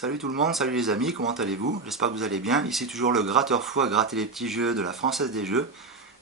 Salut tout le monde, salut les amis, comment allez-vous? J'espère que vous allez bien. Ici toujours le gratteur fou à gratter les petits jeux de la Française des Jeux.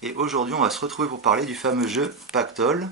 Et aujourd'hui on va se retrouver pour parler du fameux jeu Pactole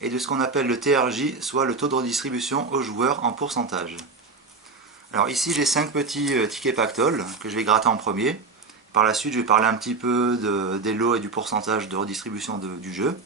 et de ce qu'on appelle le TRJ, soit le taux de redistribution aux joueurs en pourcentage. Alors ici j'ai 5 petits tickets Pactole que je vais gratter en premier. Par la suite je vais parler un petit peu des lots et du pourcentage de redistribution du jeu.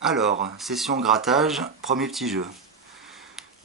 Alors, session grattage, premier petit jeu.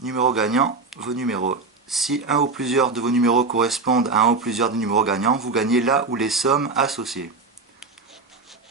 Numéro gagnant, vos numéros. Si un ou plusieurs de vos numéros correspondent à un ou plusieurs des numéros gagnants, vous gagnez là où les sommes associées.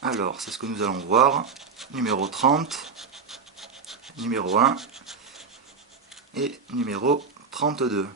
Alors, c'est ce que nous allons voir. Numéro 30, numéro 1 et numéro 32.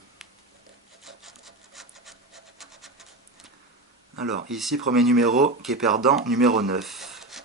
Alors, ici, premier numéro qui est perdant, numéro 9.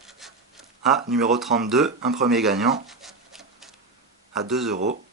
Ah, numéro 32, un premier gagnant à 2 euros.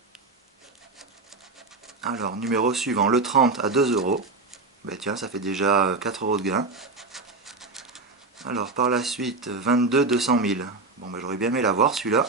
Alors, numéro suivant, le 30 à 2 euros. Ben tiens, ça fait déjà 4 euros de gain. Alors, par la suite, 22 200 000. Bon, ben j'aurais bien aimé l'avoir, celui-là.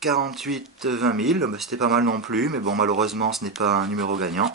48 20 000, ben, c'était pas mal non plus, mais bon, malheureusement, ce n'est pas un numéro gagnant.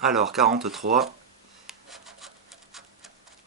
Alors, 43,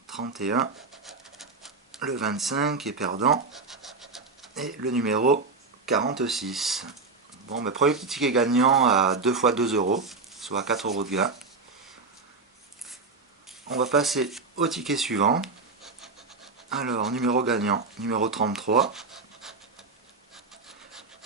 31, le 25 est perdant, et le numéro 46. Bon, ben, premier petit ticket gagnant à 2 fois 2 euros, soit 4 euros de gain. On va passer au ticket suivant. Alors, numéro gagnant, numéro 33,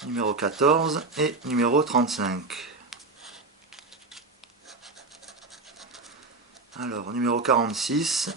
numéro 14 et numéro 35. Alors, numéro 46,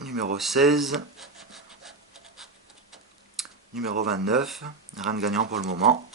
numéro 16, numéro 29, rien de gagnant pour le moment.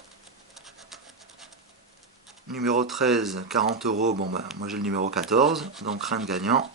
Numéro 13, 40 euros, bon ben, moi j'ai le numéro 14, donc rien de gagnant.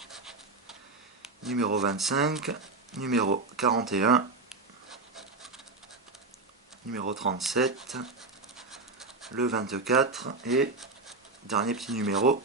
Numéro 25, numéro 41, numéro 37, le 24 et dernier petit numéro,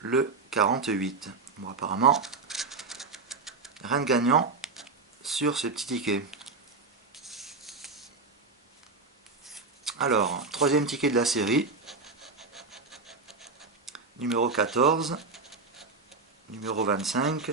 le 48. Bon, apparemment, rien de gagnant sur ce petit ticket. Alors, troisième ticket de la série, numéro 14, numéro 25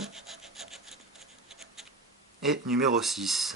et numéro 6.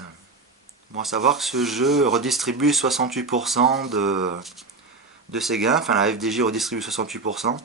Bon, à savoir que ce jeu redistribue 68% de ses gains, enfin la FDJ redistribue 68%.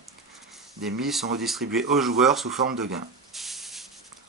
Des mises sont redistribuées aux joueurs sous forme de gains.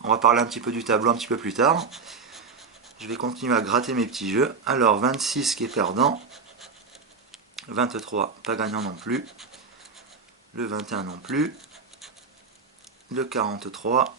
On va parler un petit peu du tableau un petit peu plus tard. Je vais continuer à gratter mes petits jeux. Alors, 26 qui est perdant. 23, pas gagnant non plus. Le 21 non plus. Le 43.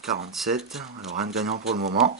47. Alors, rien de gagnant pour le moment.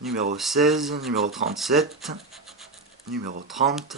Numéro 16, numéro 37, numéro 30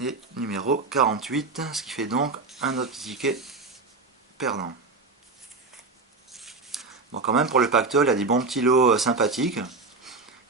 et numéro 48, ce qui fait donc un autre ticket perdant. Bon, quand même, pour le Pactole, il y a des bons petits lots sympathiques.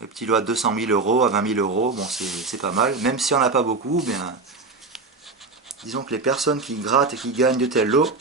Le petit lot à 200 000 euros, à 20 000 euros, bon, c'est pas mal. Même si on n'a pas beaucoup, bien, disons que les personnes qui grattent et qui gagnent de tels lots,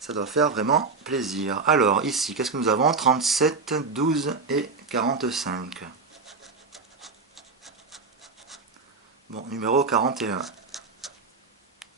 ça doit faire vraiment plaisir. Alors, ici, qu'est-ce que nous avons? 37, 12 et 45. Bon, numéro 41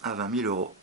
à 20 000 euros.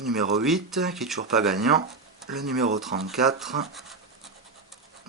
Numéro 8, qui est toujours pas gagnant. Le numéro 34.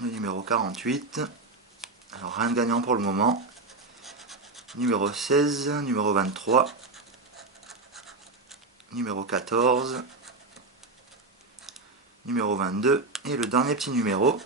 Le numéro 48. Alors, rien de gagnant pour le moment. Numéro 16, numéro 23. Numéro 14. Numéro 22. Et le dernier petit numéro,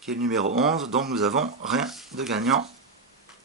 qui est le numéro 11. Donc, nous avons rien de gagnant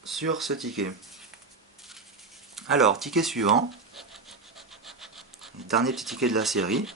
sur ce ticket. Alors, ticket suivant. Dernier petit ticket de la série.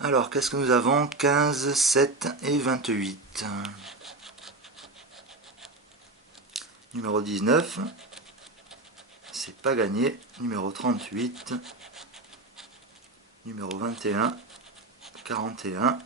Alors, qu'est-ce que nous avons? 15, 7 et 28. Numéro 19. C'est pas gagné. Numéro 38. Numéro 21. 41.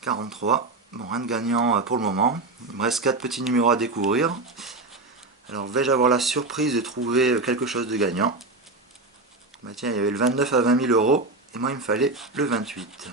43. Bon, rien de gagnant pour le moment. Il me reste 4 petits numéros à découvrir. Alors, vais-je avoir la surprise de trouver quelque chose de gagnant? Bah tiens, il y avait le 29 à 20 000 euros et moi il me fallait le 28.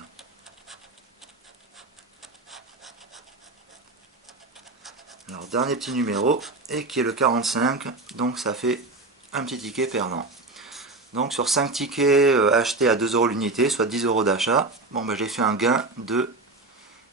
Alors dernier petit numéro, et qui est le 45, donc ça fait un petit ticket perdant. Donc sur 5 tickets achetés à 2 € l'unité, soit 10 € d'achat, bon ben j'ai fait un gain de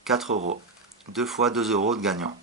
4 €. 2 fois 2 € de gagnant.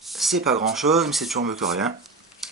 C'est pas grand chose, mais c'est toujours mieux que rien.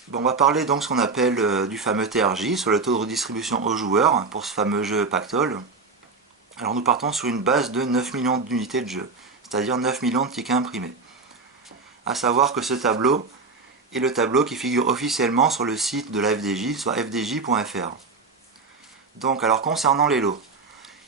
Bon, on va parler donc ce qu'on appelle du fameux TRJ, sur le taux de redistribution aux joueurs, pour ce fameux jeu Pactole. Alors nous partons sur une base de 9 millions d'unités de jeu, c'est-à-dire 9 millions de tickets imprimés. A savoir que ce tableau est le tableau qui figure officiellement sur le site de la FDJ, soit fdj.fr. Donc, alors concernant les lots,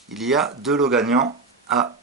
il y a 2 lots gagnants à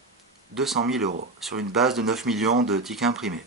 200 000 € sur une base de 9 millions de tickets imprimés.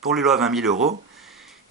Pour les lots à 20 000 €,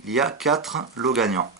il y a 4 lots gagnants.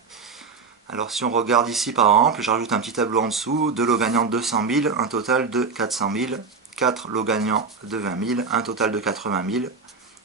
Alors si on regarde ici par exemple, je rajoute un petit tableau en dessous, 2 lots gagnants de 200 000, un total de 400 000, 4 lots gagnants de 20 000, un total de 80 000,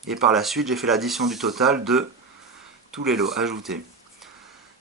et par la suite j'ai fait l'addition du total de tous les lots ajoutés.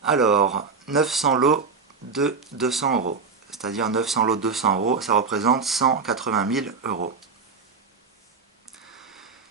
Alors, 900 lots de 200 €, c'est-à-dire 900 lots de 200 €, ça représente 180 000 €.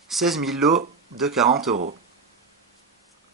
16 000 lots de 40 €.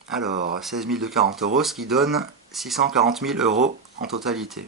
Alors, 16 000 de 40 €, ce qui donne 640 000 € en totalité.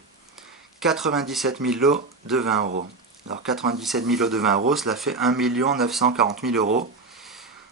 97 000 lots de 20 €. Alors, 97 000 lots de 20 €, cela fait 1 940 000 €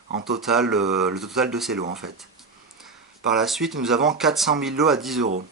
en total, le total de ces lots en fait. Par la suite, nous avons 400 000 lots à 10 €.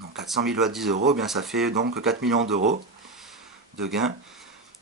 Donc 400 000 lots à 10 €, eh bien ça fait donc 4 millions d'euros de gains.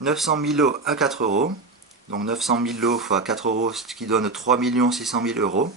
900 000 lots à 4 €. Donc 900 000 lots fois 4 €, ce qui donne 3 600 000 €.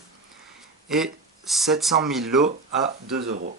Et 700 000 lots à 2 €.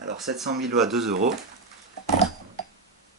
Alors 700 000 lots à 2 €.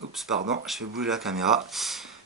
Oups, pardon, je fais bouger la caméra.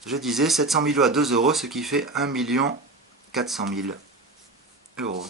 Je disais 700 000 lots à 2 €, ce qui fait 1 400 000 €.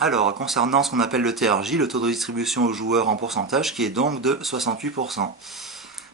Alors, concernant ce qu'on appelle le TRJ, le taux de distribution aux joueurs en pourcentage, qui est donc de 68%.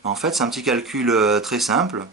En fait, c'est un petit calcul très simple.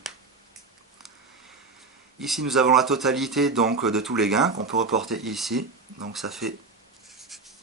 Ici, nous avons la totalité donc, de tous les gains qu'on peut reporter ici. Donc, ça fait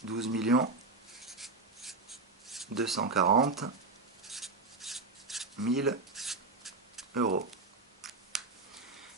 12 240 000 €.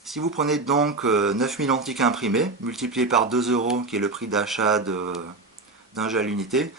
Si vous prenez donc 9 millions de tickets imprimés, multiplié par 2 €, qui est le prix d'achat d'un jeu à l'unité,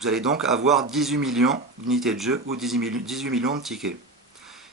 vous allez donc avoir 18 millions d'unités de jeu ou 18 millions de tickets.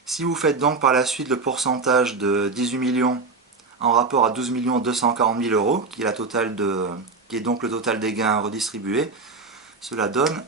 Si vous faites donc par la suite le pourcentage de 18 millions en rapport à 12 240 000 €, qui est donc le total des gains redistribués, cela donne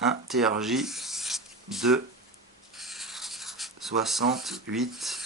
un TRJ de 68%.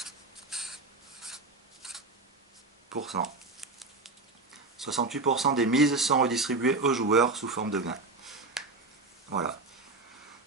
68% des mises sont redistribuées aux joueurs sous forme de gains. Voilà.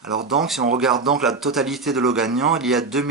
Alors donc, si on regarde donc la totalité de lots gagnants, il y a 2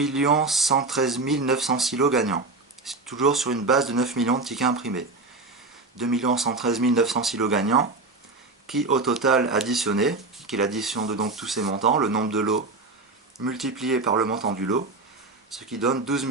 113 906 lots gagnants. C'est toujours sur une base de 9 millions de tickets imprimés. 2 113 906 lots gagnants, qui au total additionné, qui est l'addition de donc tous ces montants, le nombre de lots multiplié par le montant du lot, ce qui donne 12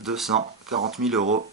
240 000 €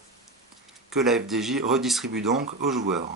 que la FDJ redistribue donc aux joueurs.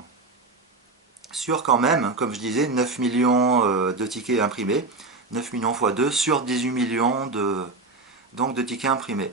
Sur quand même, comme je disais, 9 millions de tickets imprimés, 9 millions x 2 sur 18 millions de tickets imprimés.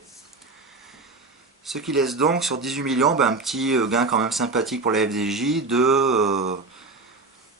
Ce qui laisse donc sur 18 millions un petit gain quand même sympathique pour la FDJ de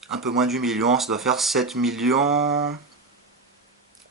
un peu moins d'1 million, ça doit faire 7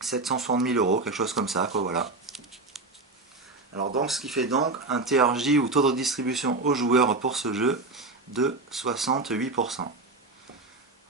760 000 €, quelque chose comme ça, quoi, voilà. Alors donc, ce qui fait donc un TRJ ou taux de distribution aux joueurs pour ce jeu de 68%.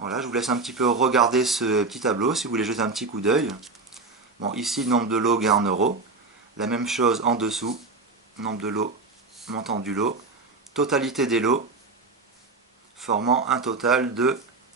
Voilà, je vous laisse un petit peu regarder ce petit tableau si vous voulez jeter un petit coup d'œil. Bon, ici, nombre de lots gains en euros. La même chose en dessous, nombre de lots, montant du lot, totalité des lots, formant un total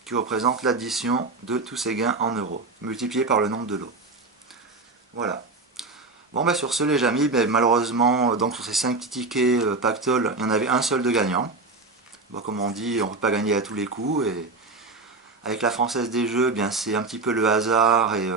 qui représente l'addition de tous ces gains en euros, multiplié par le nombre de lots. Voilà. Bon, ben sur ce, les amis, malheureusement, donc sur ces 5 petits tickets Pactole, il y en avait un seul de gagnant. Bon, comme on dit, on ne peut pas gagner à tous les coups. Et avec la Française des Jeux, c'est un petit peu le hasard et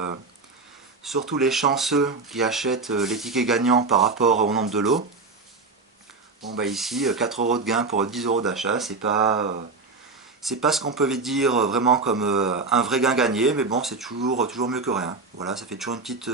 surtout les chanceux qui achètent les tickets gagnants par rapport au nombre de lots. Bon, ici, 4 € de gain pour 10 € d'achat, c'est pas C'est pas ce qu'on peut dire vraiment comme un vrai gain gagné, mais bon, c'est toujours mieux que rien. Voilà, ça fait toujours une petite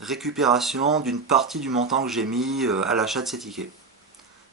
récupération d'une partie du montant que j'ai mis à l'achat de ces tickets.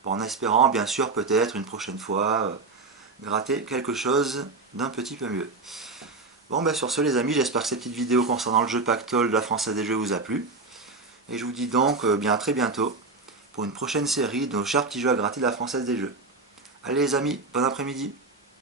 Bon, en espérant, bien sûr, peut-être une prochaine fois, gratter quelque chose d'un petit peu mieux. Bon, ben sur ce, les amis, j'espère que cette petite vidéo concernant le jeu Pactole de la Française des Jeux vous a plu. Et je vous dis donc bien à très bientôt pour une prochaine série de nos chers petits jeux à gratter de la Française des Jeux. Allez les amis, bon après-midi!